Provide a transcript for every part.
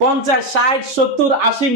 50, 60, 70, 80,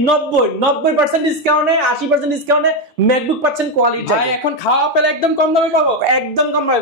90% ডিসকাউন্টে 80% ডিসকাউন্টে ম্যাকবুক পাচ্ছেন কোয়ালিটি। ভাই এখন খাওয়া পেলে একদম কম দামে পাবো, একদম কম দামে,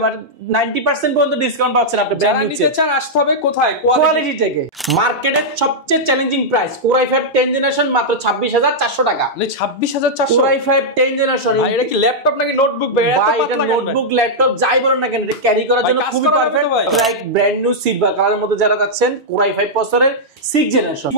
90% পর্যন্ত ডিসকাউন্ট পাচ্ছেন আপনি। যারা নিতে চান আসতে হবে কোথায়? কোয়ালিটি থেকে। মার্কেটের সবচেয়ে challenging price Core i5 10 generation মাত্র 26,400 টাকা। মানে 26,400 Core i5 10 জেনারেশন। ভাই এটা কি ল্যাপটপ নাকি নোটবুক? ভাই এত পাতলা নোটবুক ল্যাপটপ যাই বলেন না কেন, এটা ক্যারি করার জন্য খুবই perfect. Like brand new silver কালারের মধ্যে যারা যাচ্ছেন Core i5 প্রসেসরের 6 generation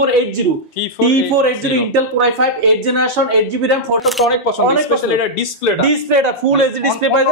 T480 Intel Core i5 8 generation 8GB RAM photo তো অনেক পছন্দ, স্পেশালি এটা ডিসপ্লেটা ফুল এইচডি ডিসপ্লে পাবেন।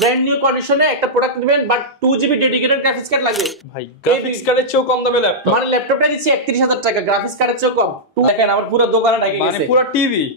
ব্র্যান্ড নিউ কন্ডিশনে একটা প্রোডাক্ট নেবেন, but 2GB dedicated graphics card লাগবে। ভাই গ্রাফিক্স কার্ডের চেয়েও কম দামে ল্যাপটপ, মানে ল্যাপটপটা দিচ্ছি 31,000 টাকা, গ্রাফিক্স কার্ডের চেয়েও কম। দেখেন আমার পুরো দোকানে ঢেকে গেছে, মানে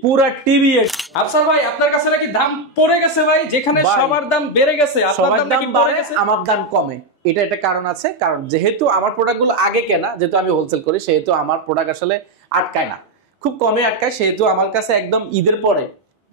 পুরো টিভি। আফসার ভাই আপনার কাছে নাকি দাম পড়ে গেছে ভাই, যেখানে সবার দাম বেড়ে গেছে আপনার দাম নাকি পড়ে গেছে, আমার দাম কমে। এটা একটা কারণ আছে, কারণ যেহেতু আমার প্রোডাক্টগুলো আগে কেনা, যেহেতু আমি হোলসেল করি, সেহেতু আমার প্রোডাক্ট আসলে আটকায় না, খুব কমে আটকায়। সেহেতু আমার কাছে একদম ঈদের পরে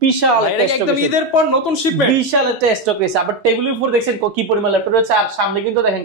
বিশাল একদম ঈদের পর নতুন শিপমেন্ট, বিশাল একটা স্টক রয়েছে। আবার টেবিলের উপর দেখছেন কি পরিমাণ ল্যাপটপ রয়েছে, আর সামনে কিন্তু দেখেন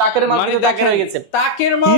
তাকের মাল হয়ে গেছে, তাকের মাল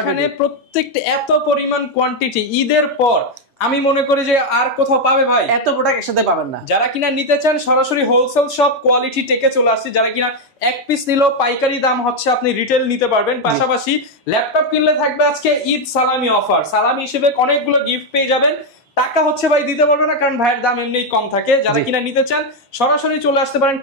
এখানে প্রত্যেকটা এত পরিমাণ কোয়ান্টিটি ঈদের পর আমি মনে করি যে আর কোথাও পাবে ভাই এত প্রোডাক্ট একসাথে পাবেন না। যারা কিনা নিতে চান সরাসরি হোলসেল শপ কোয়ালিটি টেকে চলে আসছে, যারা কিনা এক পিস নিলেও পাইকারি দাম হচ্ছে আপনি রিটেল নিতে পারবেন। পাশাপাশি ল্যাপটপ কিনলে থাকবে আজকে ঈদ সালামি অফার, সালামি হিসেবে অনেকগুলো গিফট পেয়ে যাবেন। টাকা হচ্ছে ভাই দিতে পারবে না, কারণ ভাইয়ের দাম এমনিই কম থাকে। যারা কিনা নিতে চান সরাসরি চলে আসতে পারেন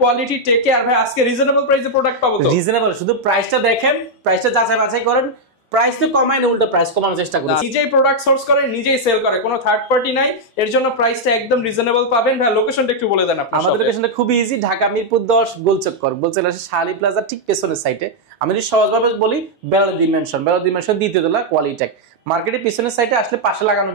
কোয়ালিটি টেকে। আর ভাই আজকে রিজনেবল প্রাইসে প্রোডাক্ট পাবো তো? রিজনেবল, শুধু প্রাইসটা দেখেন, প্রাইসটা যাচাই বাছাই করেন, প্রাইস তো কমায় না, উল্টো প্রাইস কমানোর চেষ্টা করি। নিজেই প্রোডাক্ট সোর্স করে, নিজেই সেল করে, কোনো থার্ড পার্টি নাই, এর জন্য প্রাইসটা একদম রিজনেবল পাবেন। ভাই লোকেশনটা একটু বলে দেন আপনার। আমাদের লোকেশনটা খুবই ইজি, ঢাকা মিরপুর 10 গোলচক্কর, গোলচক্কর শালি প্লাজা ঠিক পেছনের সাইডে। আমি যদি সহজভাবে বলি বেলাল ডিমেনশন দ্বিতীয় তলা কোয়ালিটেক মার্কেটের পিছনের সাইডে আসলে পাশে লাগানো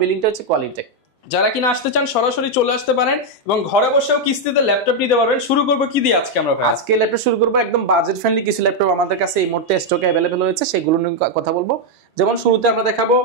বিল্ডিংটা হচ্ছে কোয়ালিটেক। যারা কিনা আসতে চান সরাসরি চলে আসতে পারেন এবং ঘরে বসেও কিস্তিতে ল্যাপটপ নিতে পারবেন। শুরু করব কি দিয়ে আজকে আমরা? আজকে ল্যাপটপ শুরু করব একদম বাজেট ফ্রেন্ডলি কিছু ল্যাপটপ আমাদের কাছে এই মুহূর্তে স্টকে अवेलेबल হয়েছে, সেগুলো নিয়ে কথা বলবো। যেমন শুরুতে আমরা দেখাবো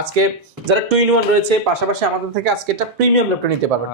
আজকে যারা 2-in-1 রয়েছে, পাশাপাশি আমাদের থেকে আজকে একটা প্রিমিয়াম ল্যাপটপ নিতে পারবেন।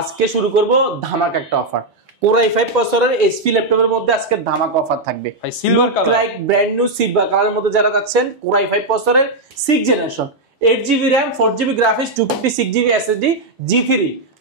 আজকে শুরু করব ধামাকা একটা অফার, Core i5 প্রসেসরের এইচপি ল্যাপটপের মধ্যে আজকে ধামাকা অফার থাকবে। ভাই silver colour, like brand new silver কালারের মধ্যে যারা যাচ্ছেন Core i5 প্রসেসরের 6 generation 8GB RAM 4GB graphics 256GB SSD G3,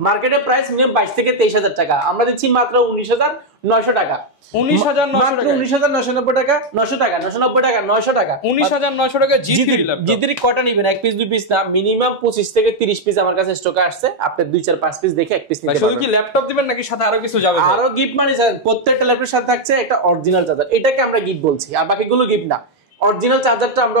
মার্কেটের প্রাইস মিনিমাম 22 থেকে 23,000 টাকা, আমরা দিচ্ছি মাত্র 19,900 টাকা। 19,990 টাকা, 900 টাকা, 990 টাকা, 900 টাকা, 19,900 টাকা G3 ল্যাপটপ। G3 কটা নেবেন? এক পিস দুই পিস না, মিনিমাম 25 থেকে 30 পিস আমার কাছে স্টকে আসছে। আপনি 2-4-5 পিস দেখে এক পিস নিতে পারবেন। শুধু কি ল্যাপটপ দিবেন নাকি সাথে আরো কিছু যাবে? আরো গিফট মানে প্রত্যেকটা ল্যাপটপের সাথে থাকছে একটা অরিজিনাল চার্জার, এটাকে আমরা গিফট বলছি, আর বাকিগুলো গিফট না। অরিজিনাল চার্জারটা আমরা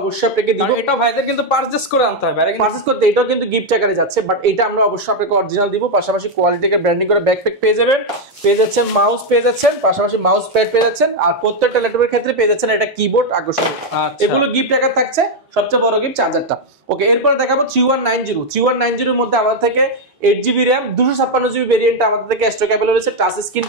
অবশ্যই আপনাকে দিব, এটা ভাইদের কিন্তু পারচেজ করে আনতে হবে, পারচেজ করতে এটাও কিন্তু গিফট আকারে যাচ্ছে, বাট এটা আমরা অবশ্যই আপনাকে অরিজিনাল দিব। পাশাপাশি কোয়ালিটিকে ব্র্যান্ডিং করা ব্যাকপ্যাক পেয়ে যাবেন, পেয়ে যাচ্ছেন মাউস পেয়ে যাচ্ছেন, পাশাপাশি মাউস প্যাড পেয়ে যাচ্ছেন, আর প্রত্যেকটা ল্যাপটপের ক্ষেত্রে পেয়ে যাচ্ছেন এটা কিবোর্ড আকর্ষণীয়। এগুলো গিফট আকার থাকছে, সবচেয়ে বড় গিফট চার্জারটা। ওকে, এরপর দেখাবো 3190 এর মধ্যে আমাদের থেকে 8GB RAM 256GB ভেরিয়েন্ট আমাদের থেকে স্টক अवेलेबल আছে। Touch screen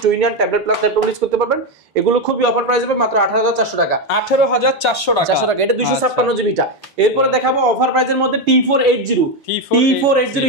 2-in-1 tablet plus laptop use করতে পারবেন। এগুলো খুবই অফার প্রাইস হবে মাত্র 18,400 টাকা। 18,400 টাকা, এটা 256GB টা। এরপর দেখাবো অফার প্রাইসের মধ্যে T480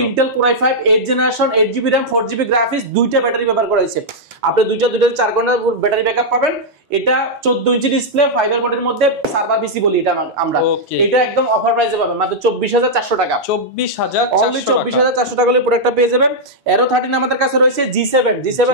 Intel Core i5 8 generation 8GB RAM 4GB graphics, দুইটা ব্যাটারি ব্যবহার করা হয়েছে। আপনি দুইটা 4 ঘন্টা ব্যাটারি ব্যাকআপ পাবেন। এটা 14 ইঞ্চি ডিসপ্লে, ফাইবার বোর্ডের মধ্যে সার্ভার পিসি বলি এটা আমরা। এটা একদম অফার প্রাইসে পাবেন মাত্র 24,400 টাকা। 24,400 টাকা হলে প্রোডাক্টটা পেয়ে যাবেন। Aero 13 আমাদের কাছে রয়েছে G7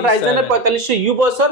Ryzen এর 4500U প্রসেসর,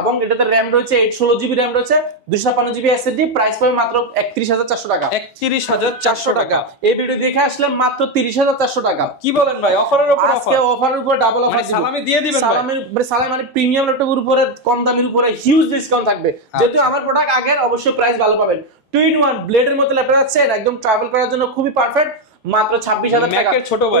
এবং এটাতে RAM রয়েছে 16GB RAM রয়েছে 256GB SSD, প্রাইস পাবে মাত্র 31,400 টাকা। 31,400 টাকা। এই ভিডিও দেখে আসলে মাত্র 30,400 টাকা। কি বলেন ভাই, অফারের উপর অফার, আজকে অফারের উপর ডাবল অফার দিব। সালামি দিয়ে দিবেন ভাই, সালামি মানে প্রিমিয়াম ল্যাপটপের উপরে কম দামের উপরে হিউজ ডিসকাউন্ট থাকবে। যেহেতু আমার প্রোডাক্ট আগের, অবশ্যই প্রাইস ভালো পাবেন। 2-in-1 ব্লেডের মধ্যে ল্যাপটপ আছে, একদম ট্রাভেল করার জন্য খুবই পারফেক্ট, মাত্র 26,000 টাকা। ম্যাকের ছোট ভাই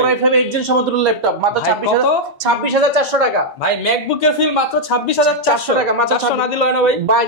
Core i5 8 জেন সমতুল্য ল্যাপটপ মাত্র 26,400 টাকা। ভাই ম্যাকবুকের ফিল মাত্র 26,400 টাকা, মাত্র 400 না দিল হয় না ভাই? ভাই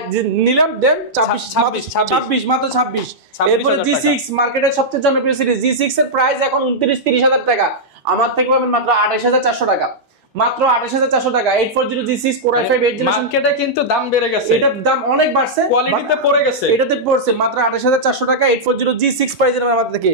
নিলাম দেন 26 মাত্র 26। এরপর G6 মার্কেটের সবচেয়ে জনপ্রিয় সিরিজ G6 এর প্রাইস এখন 29-30,000 টাকা, আমার থেকে পাবেন মাত্র 28,400 টাকা। মাত্র 28,400 টাকা। 840 G6 Core i5 8 জেনারেশন। মার্কেটে কিন্তু দাম বেড়ে গেছে, এটার দাম অনেক বাড়ছে, কোয়ালিটিতে পড়ে গেছে, এটাতে পড়ছে মাত্র 28,400 টাকা। 840 G6 প্রাইস এর আমাদের থেকে।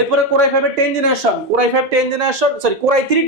এরপরে Core i5 এর 10 generation, Core i3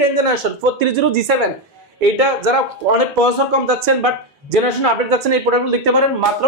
10 generation 430 G7। এটা যারা অনেক প্রসেসর কম যাচ্ছেন বাট জেনারেশন আপডেট যাচ্ছেন, এই প্রোডাক্টগুলো দেখতে পারেন মাত্র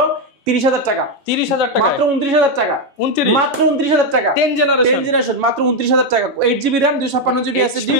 30,000 টাকা, 30,000 টাকা, মাত্র 29,000 টাকা, 29, মাত্র 29,000 টাকা, 10 জেনারেশন, মাত্র 29,000 টাকা, 8GB RAM 256GB SSD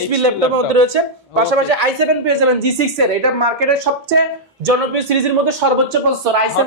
HP ল্যাপটপের মধ্যে রয়েছে। পাশাপাশি i7 পেয়ে যাবেন G6 এর, এটা মার্কেটের সবচেয়ে জনপ্রিয় সিরিজের মধ্যে সর্বোচ্চ processor i7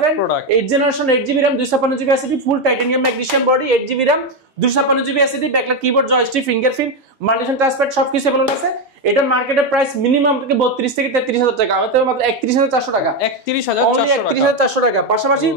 8 generation 8GB RAM 256GB SSD full titanium magnesium body 8GB RAM 256GB SSD backlight keyboard joystick fingerprint multifunction touchpad সবকিছু अवेलेबल আছে। এটা মার্কেটের প্রাইস মিনিমাম থেকে 32 থেকে 33,000 টাকা, আমাদের মাত্র 31,400 টাকা, 31,400 টাকা। পাশাপাশি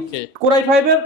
Core i5 এর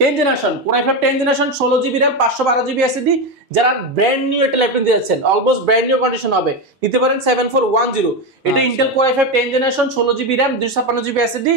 10 generation, Core i5 10 generation 16GB RAM 512GB SSD, যারা ব্র্যান্ড নিউ এটা ল্যাপটপ দিয়েছেন অলমোস্ট ব্র্যান্ড নিউ কন্ডিশন হবে নিতে পারেন 7410। এটা Intel Core i5 10 generation 16GB RAM 256GB SSD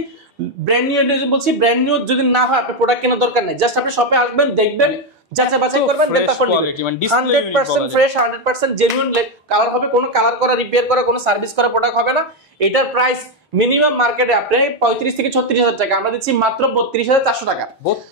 brand new. এটা বলছি ব্র্যান্ড নিউ যদি না হয় আপনি প্রোডাক্ট কেনার দরকার নেই, জাস্ট আপনি শপে আসবেন দেখবেন যাচাই বাছাই করবেন, দেন তারপর নেবেন। 100% ফ্রেশ 100% জেনুইন কালার হবে, কোনো কালার করা রিপেয়ার করা কোনো সার্ভিস করা প্রোডাক্ট হবে না। এটার প্রাইস মিনিমাম মার্কেটে আপনি 35 থেকে 36,000 টাকা, আমরা দিচ্ছি মাত্র 32,400 টাকা,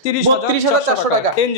32,400 টাকা 10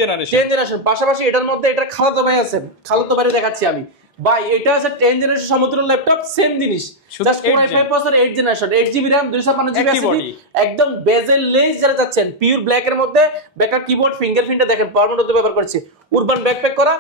জেনারেশন। পাশাপাশি এটার মধ্যে এটার খালাতো ভাই আছে, খালাতো ভাই দেখাচ্ছি আমি ভাই, এটা আছে 10 জেনারেশন সমতুল্য ল্যাপটপ, সেম জিনিস, just Core i5 processor 8 generation 8GB RAM 256GB SSD, একদম বেজেল লেস যারা যাচ্ছেন পিওর ব্ল্যাক এর মধ্যে, ব্যাকআপ কিবোর্ড ফিঙ্গারপ্রিন্টটা দেখেন পার্মানেন্ট ব্যবহার করছি, উরবান ব্যাকপ্যাক করা।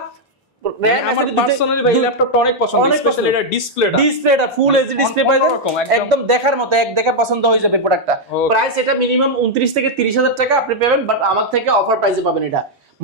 আমার পার্সোনালি ভাই ল্যাপটপটা অনেক পছন্দ, স্পেশালি এটা ডিসপ্লেটা ফুল এইচডি ডিসপ্লে পাইবেন, একদম দেখার মতো, এক দেখা পছন্দ হয়ে যাবে প্রোডাক্টটা। প্রাইস এটা মিনিমাম 29 থেকে 30,000 টাকা আপনি পাবেন, বাট আমার থেকে অফার প্রাইসে পাবেন এটা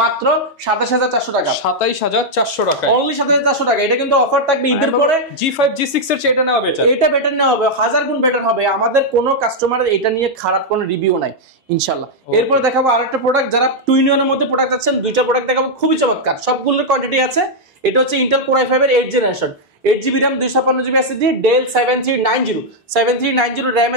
মাত্র 27,400 টাকা, 27,400 টাকা, অনলি 27,400 টাকা। এটা কিন্তু অফার থাকবে ঈদের পরে। G5 G6 এর চেয়ে এটা নেওয়া বেটার, এটা বেটার নেওয়া হবে, 1000 গুণ বেটার হবে। আমাদের কোনো কাস্টমারের এটা নিয়ে খারাপ কোনো রিভিউ নাই ইনশাআল্লাহ। এরপর দেখাবো আরেকটা প্রোডাক্ট, যারা 2 in 1 এর মধ্যে প্রোডাক্ট আছেন, দুইটা প্রোডাক্ট দেখাবো খুবই চমৎকার, সবগুলোর কোয়ান্টিটি আছে। এটা হচ্ছে Intel Core i5 এর 8 generation 8GB RAM 256GB SSD Dell 7390 RAM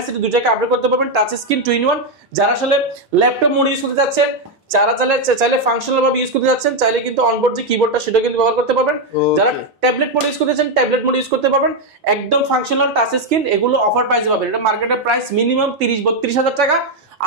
SSD দুটাকে আপডেট করতে পারবেন, টাচ স্ক্রিন 2 in 1। যারা আসলে ল্যাপটপ মোড ইউজ করতে যাচ্ছেন, যারা চাইলে ফাংশনাল ভাবে ইউজ করতে যাচ্ছেন, চাইলে কিন্তু অনবোর্ড যে কিবোর্ডটা সেটা কিন্তু ব্যবহার করতে পারবেন। যারা ট্যাবলেট মোড ইউজ করতে যাচ্ছেন, ট্যাবলেট মোড ইউজ করতে পারবেন, একদম ফাংশনাল টাচ স্ক্রিন, এগুলো অফার প্রাইসে পাবেন। এটা মার্কেটের প্রাইস মিনিমাম 30-32,000 টাকা,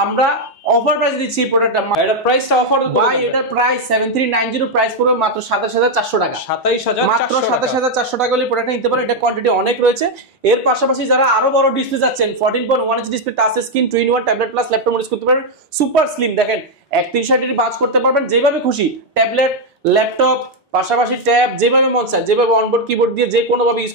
আমরা অফার প্রাইস দিচ্ছি এই প্রোডাক্টটা। এটা প্রাইসটা অফার ভাই, এটা প্রাইস 7390, প্রাইস পড়বে মাত্র 27,400 টাকা, 27,400 টাকা হলে প্রোডাক্টটা নিতে পারেন। এটা কোয়ান্টিটি অনেক রয়েছে। এর পাশাপাশি যারা আরো বড় ডিসপ্লে যাচ্ছেন, 14.1 inch display touch screen 2 in 1 tablet plus laptop use করতে পারেন, সুপার স্লিম, দেখেন 3160 বাজ করতে পারবেন যেভাবে খুশি, ট্যাবলেট ল্যাপটপ পাশাপাশি ট্যাব যেভাবে মন চায়, যেভাবে অনবোর্ড কিবোর্ড দিয়ে যে কোনো ভাবে ইউজ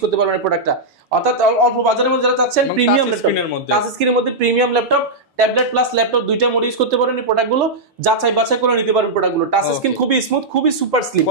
করতে পারবেন এই প্রোডাক্টটা। অর্থাৎ অল্প বাজারের মধ্যে যারা চাচ্ছেন প্রিমিয়াম ল্যাপটপ, টাচ স্ক্রিনের মধ্যে premium laptop, tablet plus laptop দুইটা মোড ইউজ করতে পারেন। এই প্রোডাক্টগুলো যাচাই বাছাই করে নিতে পারেন প্রোডাক্টগুলো, টাচ স্ক্রিন খুবই স্মুথ, খুবই সুপার স্লিম,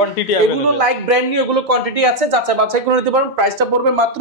এগুলো লাইক ব্র্যান্ড নিউ, এগুলো কোয়ান্টিটি আছে, যাচাই বাছাই করে নিতে পারেন। প্রাইসটা পড়বে মাত্র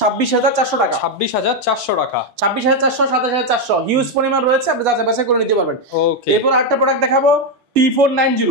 26,400 টাকা, 26,400 টাকা, 26,400 27,400 হিউজ পরিমাণ রয়েছে, আপনি যাচাই বাছাই করে নিতে পারবেন। এরপর আরেকটা প্রোডাক্ট দেখাবো T490।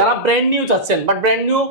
যারা ব্র্যান্ড নিউ চাচ্ছেন, বাট ব্র্যান্ড নিউ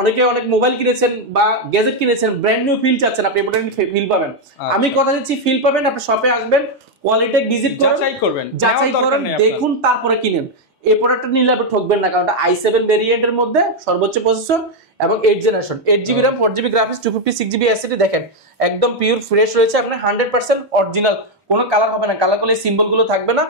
অনেকে অনেক মোবাইল কিনেছেন বা গ্যাজেট কিনেছেন, ব্র্যান্ড নিউ ফিল চাচ্ছেন, আপনি প্রোডাক্ট ফিল পাবেন। আমি কথা দিচ্ছি ফিল পাবেন, আপনি শপে আসবেন, কোয়ালিটি ভিজিট করবেন, যাচাই করেন, দেখুন, তারপরে কিনেন। এই প্রোডাক্টটা নিলে আপনি ঠকবেন না, কারণ এটা i7 ভেরিয়েন্টের মধ্যে সর্বোচ্চ প্রসেসর এবং 8 generation 8GB RAM 4GB graphics 256GB SSD, দেখেন একদম পিওর ফ্রেশ রয়েছে, আপনার 100% অরিজিনাল, কোনো কালার হবে না, কালার করলে সিম্বল গুলো থাকবে না।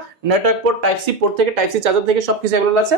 Network port type C port থেকে টাইপ সি চার্জার থেকে সবকিছু अवेलेबल আছে।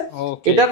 এটার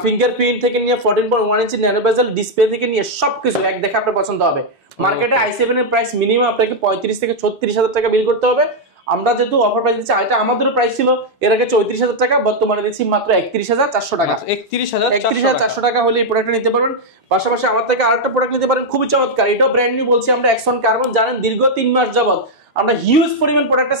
ফিঙ্গারপ্রিন্ট থেকে নিয়ে 14.1 ইঞ্চি ন্যানো বেজেল ডিসপ্লে থেকে নিয়ে সবকিছু এক দেখে আপনার পছন্দ হবে। মার্কেটে i7 এর প্রাইস মিনিমাম আপনাকে 35 থেকে 36,000 টাকা বিল করতে হবে। আমরা যেহেতু অফার প্রাইস দিচ্ছি, এটা আমাদেরও প্রাইস ছিল এর আগে 34,000 টাকা, বর্তমানে দিচ্ছি মাত্র 31,400 টাকা, 31,400 টাকা হলে এই প্রোডাক্টটা নিতে পারবেন। পাশাপাশি আমার থেকে আরেকটা প্রোডাক্ট নিতে পারেন, খুবই চমৎকার, এটাও ব্র্যান্ড নিউ বলছি আমরা, Axon Carbon। জানেন দীর্ঘ 3 মাস যাবত আমরা হিউজ পরিমাণ প্রোডাক্টটা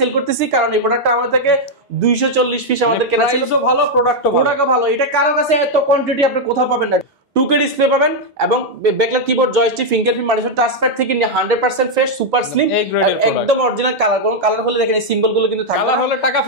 সেল করতেছি, কারণ এই প্রোডাক্টটা আমাদের থেকে 240 পিস আমাদের কেনা ছিল, ভালো প্রোডাক্টও ভালো। এটা কারো কাছে এত কোয়ান্টিটি আপনি কোথাও পাবেন না। 2K ডিসপ্লে পাবেন এবং backlight keyboard joystick fingerprint multifunction touchpad থেকে নিয়ে 100% ফ্রেশ সুপার স্লিম, একদম অরিজিনাল কালার। কোন কালার হলে দেখেন এই সিম্বল গুলো কিন্তু থাকবে, কালার হলে টাকা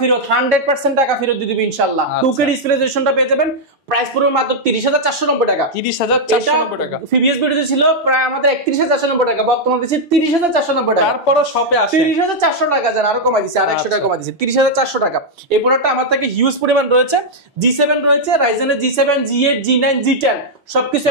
ফেরত, 100% টাকা ফেরত দিয়ে দিবেন ইনশাআল্লাহ। 2K ডিসপ্লে রেজোলিউশনটা পেয়ে যাবেন, প্রাইস পড়বে মাত্র 30,490 টাকা, 30,490 টাকা। প্রিভিয়াস ভিডিওতে ছিল প্রায় আমাদের 31,490 টাকা, বর্তমানে দিচ্ছি 30,490 টাকা। তারপরও শপে আসে 30,400 টাকা, জান আরো কমাই দিছি, আর 100 টাকা কমাই দিছি, 30,400 টাকা। এই প্রোডাক্টটা আমার থেকে হিউজ পরিমাণ রয়েছে, G7 রয়েছে, Ryzen এর G7 G8 G9 G10 সবকিছু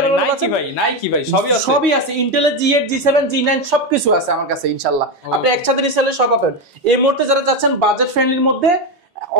নাইকি ভাই সবই আছে, Intel এর G8 G7 G9 সবকিছু আছে আমার কাছে ইনশাআল্লাহ। আপনি একসাথে রিসেলে সব পাবেন। এই মুহূর্তে যারা চাচ্ছেন বাজেট ফ্রেন্ডলির মধ্যে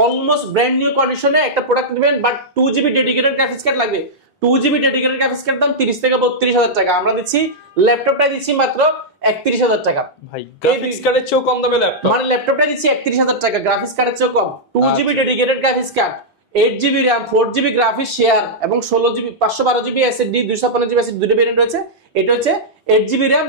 অলমোস্ট ব্র্যান্ড নিউ কন্ডিশনে একটা প্রোডাক্ট নেবেন, but 2GB dedicated graphics card লাগবে, 2GB ডেডিকেটেড গ্রাফিক্স কার্ড দাম 30 থেকে 32,000 টাকা। আমরা দিচ্ছি ল্যাপটপটা দিচ্ছি মাত্র 31,000 টাকা। ভাই গ্রাফিক্স কার্ডের চেয়েও কম দামে ল্যাপটপ, মানে ল্যাপটপটা দিচ্ছি 31,000 টাকা, গ্রাফিক্স কার্ডের চেয়েও কম। 2GB dedicated graphics card, 8GB RAM, 4GB graphics share এবং 16GB 512GB SSD 256GB SSD দুটো ভেরিয়েন্ট রয়েছে। এটা হচ্ছে 8GB RAM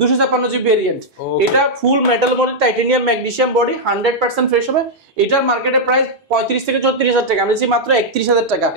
256GB ভেরিয়েন্ট। এটা full metal body, titanium magnesium body, 100% fresh হবে। এটার মার্কেটের প্রাইস 35 থেকে 34,000 টাকা, আমি দিচ্ছি মাত্র 31,000 টাকা।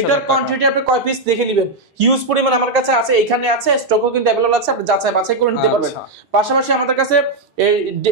এটার কোয়ান্টিটি আপনি কয় পিস দেখে নেবেন, হিউজ পরিমাণ আমার কাছে আছে, এখানে আছে, স্টকও কিন্তু अवेलेबल আছে, আপনি যাচাই বাছাই করে নিতে পারবেন। পাশাপাশি আমাদের কাছে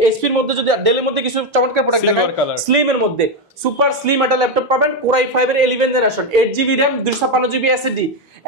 এসপির মধ্যে যদি ডেলের মধ্যে কিছু চমৎকার প্রোডাক্ট দেখায়, স্লিম এর মধ্যে সুপার স্লিম একটা ল্যাপটপ পাবেন, কোরাই 5 এর 11 generation, 8GB RAM 256GB SSD,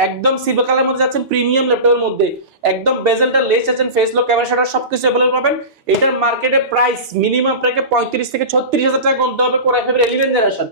একদম সিলভার কালারের মধ্যে যাচ্ছেন, প্রিমিয়াম ল্যাপটপের মধ্যে একদম বেজেলটা লেস আছেন, ফেস লক, ক্যামেরা শাটার সবকিছু अवेलेबल পাবেন। এটার মার্কেটে প্রাইস মিনিমাম আপনাকে 35 থেকে 36,000 টাকা গুনতে হবে। কোরাই 5 এর 11 জেনারেশন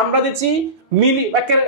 আমরা দিচ্ছি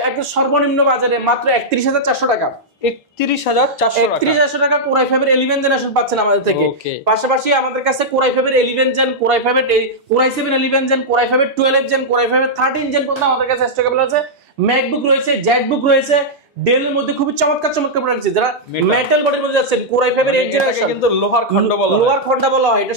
একদম সর্বনিম্ন বাজারে মাত্র 31,400 টাকা। 31,400 টাকা কোরাই 5 এর 11 জেনারেশন পাচ্ছেন আমাদের থেকে। পাশাপাশি আমাদের কাছে কোরাই 5 এর 11 জেন, কোরাই 5 এর কোরাই 7 11 জেন, কোরাই 5 এর 12 জেন, কোরাই 5 এর 13 জেন পর্যন্ত আমাদের কাছে স্টক अवेलेबल আছে। ম্যাকবুক রয়েছে, জেটবুক রয়েছে, ডেল এর মধ্যে খুবই চমৎকার প্রোডাক্ট আছে। যারা মেটাল বডির মধ্যে যাচ্ছেন, কোরাই 5 এর 8 জেনারেশন কিন্তু লোহার খন্ড বলা হয়, লোহার খন্ড বলা হয়। এটা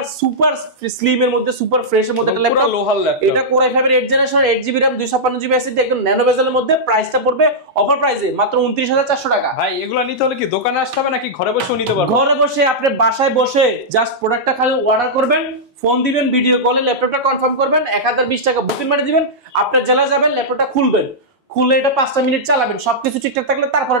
সুপার স্লিম এর মধ্যে, সুপার ফ্রেশ এর মধ্যে একটা ল্যাপটপ, লোহার ল্যাপটপ। এটা কোরাই 5 এর 8 generation, 8GB RAM 256GB SSD, একদম ন্যানো বেজেলের মধ্যে। প্রাইসটা পড়বে অফার প্রাইসে মাত্র 29,400 টাকা। ভাই এগুলো নিতে হলে কি দোকানে আসতে হবে নাকি ঘরে বসেও নিতে পারবেন? ঘরে বসে আপনি বাসায় বসে জাস্ট প্রোডাক্টটা খালি অর্ডার করবেন, ফোন দিবেন, ভিডিও কলে ল্যাপটপটা কনফার্ম করবেন, 1020 টাকা বুকিং মারি দিবেন, আপনার জেলা যাবেন, ল্যাপটপটা খুলবেন, খুলে এটা 5টা মিনিট চালাবেন, সবকিছু ঠিকঠাক থাকলে তারপরে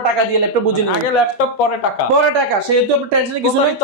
টাকা দিয়ে ল্যাপটপ বুঝিয়ে নেবেন। আগে ল্যাপটপ পরে টাকা, সেহেতু আপনি টেনশনে কিছু নাই।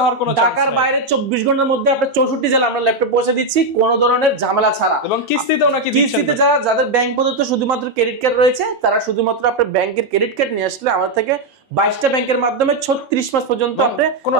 ঢাকার বাইরে 24 ঘন্টার মধ্যে আপনার 64 জেলা আমরা ল্যাপটপ পৌঁছে দিচ্ছি কোনো ধরনের ঝামেলা ছাড়া। এবং কিস্তিতেও নাকি দিচ্ছেন? কিস্তিতে যাদের ব্যাংক প্রদত্ত শুধুমাত্র ক্রেডিট কার্ড রয়েছে, তারা শুধুমাত্র আপনার ব্যাংকের ক্রেডিট কার্ড নিয়ে আসলে আমাদের থেকে 22টা ব্যাংকের মাধ্যমে 36 মাস পর্যন্ত আপনি কোনো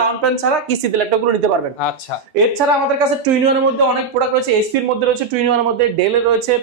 ডাউন পেমেন্ট ছাড়া কিস্তিতে ল্যাপটপগুলো নিতে পারবেন। আচ্ছা, এছাড়া আমাদের কাছে টুইন এর মধ্যে অনেক প্রোডাক্ট রয়েছে, এসপির মধ্যে রয়েছে, টুইন এর মধ্যে ডেল এর রয়েছে।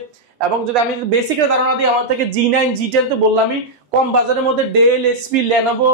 এবং যদি আমি বেসিক ধারণা দিই, আমার থেকে G9 G10 তো বললামই, কম বাজারের মধ্যে ডেল, এসপি, লেনোভো,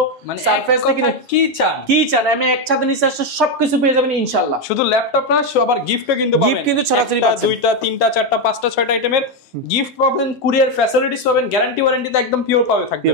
সারফেস থেকে কি চান আমি একসাথে নিচে আসলে সবকিছু পেয়ে যাবেন ইনশাআল্লাহ। শুধু ল্যাপটপ না, আবার গিফটও কিন্তু পাবেন। গিফট কিন্তু ছড়াছড়ি পাচ্ছেন, 2টা 3টা 4টা 5টা 6টা আইটেমের গিফট পাবেন, কুরিয়ার ফ্যাসিলিটিস পাবেন, গ্যারান্টি ওয়ারেন্টিতে একদম পিওর পাবে থাকবে।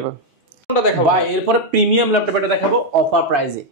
কোনটা দেখাবো ভাই? এরপরে প্রিমিয়াম ল্যাপটপ এটা দেখাবো অফার প্রাইসে।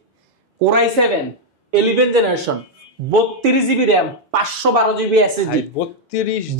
Core I 7 11 generation, 32GB RAM 512GB SSD,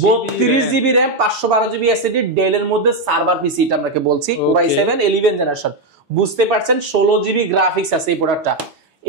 32GB RAM 512GB SSD, Dell এর মধ্যে সার্ভার পিসি, এটা আমরা বলছি কোরাই 7 11 জেনারেশন। বুঝতে পারছেন 16GB গ্রাফিক্স আছে এই প্রোডাক্টটা।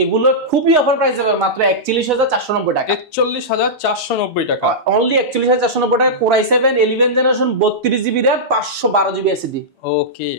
এগুলো খুবই অফার প্রাইস হবে মাত্র 41,490 টাকা। 41,490 টাকা, অনলি 41,490 টাকা। Core i 7 11 generation, 32GB RAM 512GB SSD। ওকে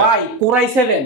ভাই core i 7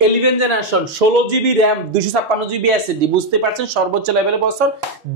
11 generation, 16GB RAM 256GB SSD, বুঝতে পারছেন সর্বোচ্চ লেভেলের বছর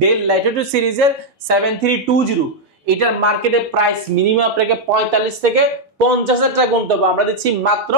ডেল ল্যাটিটিউড সিরিজের 7320। এটার মার্কেটের প্রাইস মিনিমাম আপনাকে 45 থেকে 50,000 টাকা গুনতে হবে, আমরা দিচ্ছি মাত্র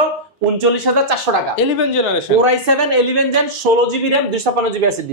39,400 টাকা। 11 generation, core I 7 11 gen, 16GB RAM 256GB SSD,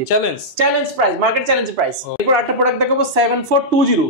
challenge price, market challenge price. এরপর একটা প্রোডাক্ট দেখাবো 7420,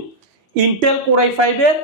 ইন্টেল কোরাই 5 এর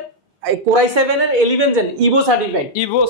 কোরাই 7 এর 11 gen Evo certified,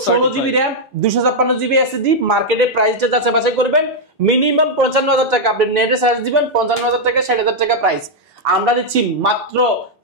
16GB RAM 256GB SSD। মার্কেটের প্রাইসটা যাচাই বাছাই করবেন, মিনিমাম 55,000 টাকা, আপনি নেটে সার্চ দিবেন 55,000 টাকা, 60,000 টাকা প্রাইস। আমরা দিচ্ছি মাত্র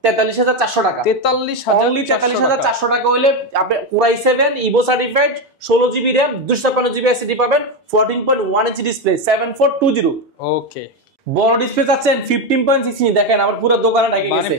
43,400 টাকা। 43,400 টাকা হলে আপনি core i 7 Ivo certified 16GB RAM 256GB SSD পাবেন, 14.1 ইঞ্চি ডিসপ্লে, 7420। ওকে, বড় ডিসপ্লে চাচ্ছেন 15.6 ইঞ্চি, দেখেন আমার পুরো দোকানে ঢেকে গেছে, মানে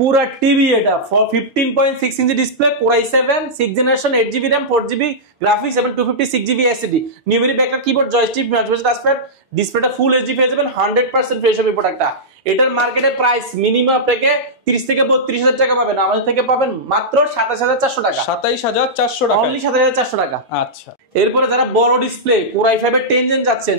পুরো টিভি এটা 15.6 inch display, core i 7 6 generation, 8GB RAM 4GB graphics এবং 256GB SSD, numeric backlight, keyboard, joystick, multipad touchpad, ডিসপ্লেটা ফুল এইচডি পেয়ে যাবেন, 100% ফ্রেশ হবে প্রোডাক্টটা। এটার মার্কেটে প্রাইস মিনিমাম আপনাকে 30 থেকে 32,000 টাকা পাবেন, আমাদের থেকে পাবেন মাত্র 27,400 টাকা। 27,400 টাকা, অনলি 27,400 টাকা। আচ্ছা, এরপরে যারা বড় ডিসপ্লে কোরাই 5 এর 10 জেন যাচ্ছেন,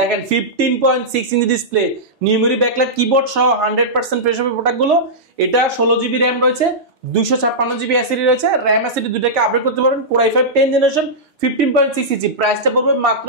দেখেন 15.6 inch display, numeric backlight, keyboard সহ 100% ফ্রেশ হবে প্রোডাক্টগুলো। এটা 16GB RAM রয়েছে, 256GB SSD রয়েছে, RAM SSD দুটোকে আপডেট করতে পারবেন। কোরাই 5 10 জেনারেশন, 15.6 ইঞ্চি, প্রাইসটা পড়বে মাত্র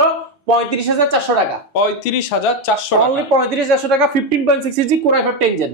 35,400 টাকা। 35,400 টাকা, অনলি 35,400 টাকা, 15.6 ইঞ্চি কোরাই 5 10 জেন।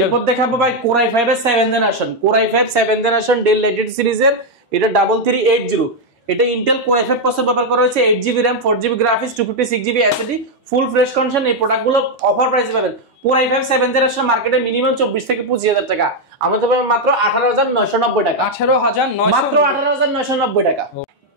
এরপর দেখাবো ভাই কোরাই 5 এর 7 generation, core i 5 7 generation del Latitude সিরিজের, এটা 3380। এটা ইন্টেল কোর i5 প্রসেসর ব্যবহার করা হয়েছে, 8GB RAM 4GB graphics 256GB SSD, ফুল ফ্রেশ কন্ডিশন। এই প্রোডাক্টগুলো অফার প্রাইসে পাবেন। কোর i5 7 জেনারেশন মার্কেটে মিনিমাম 24 থেকে 25,000 টাকা, আমরা তো পাবেন মাত্র 18,990 টাকা। 18,990, মাত্র 18,990 টাকা।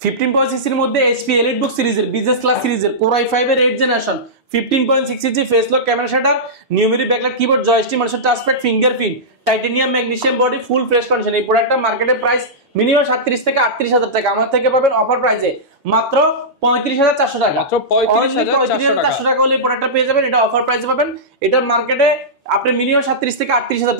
15.6 এর মধ্যে এইচপি এলিট বুক সিরিজের বিজনেস ক্লাস সিরিজের কোর i5 এর 8th generation 15.6 inch face lock camera shutter numeric backlight keyboard joystick monitor touchpad fingerprint titanium magnesium body full fresh condition. এই প্রোডাক্টটা মার্কেটের প্রাইস মিনিমাম 37 থেকে 38,000 টাকা, আমার থেকে পাবেন অফার প্রাইসে মাত্র 35,400 টাকা। মাত্র 35,400 টাকা হলে এই প্রোডাক্টটা পেয়ে যাবেন, এটা অফার প্রাইসে পাবেন। এটা মার্কেটে আপনি মিনিমাম 37 থেকে 38,000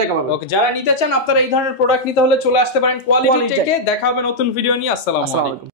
টাকা পাবেন। ওকে, যারা নিতে চান আপনারা এই ধরনের প্রোডাক্ট নিতে হলে চলে আসতে পারেন কোয়ালিটি টেকে। দেখা হবে নতুন ভিডিও নিয়ে। আসসালামু আলাইকুম।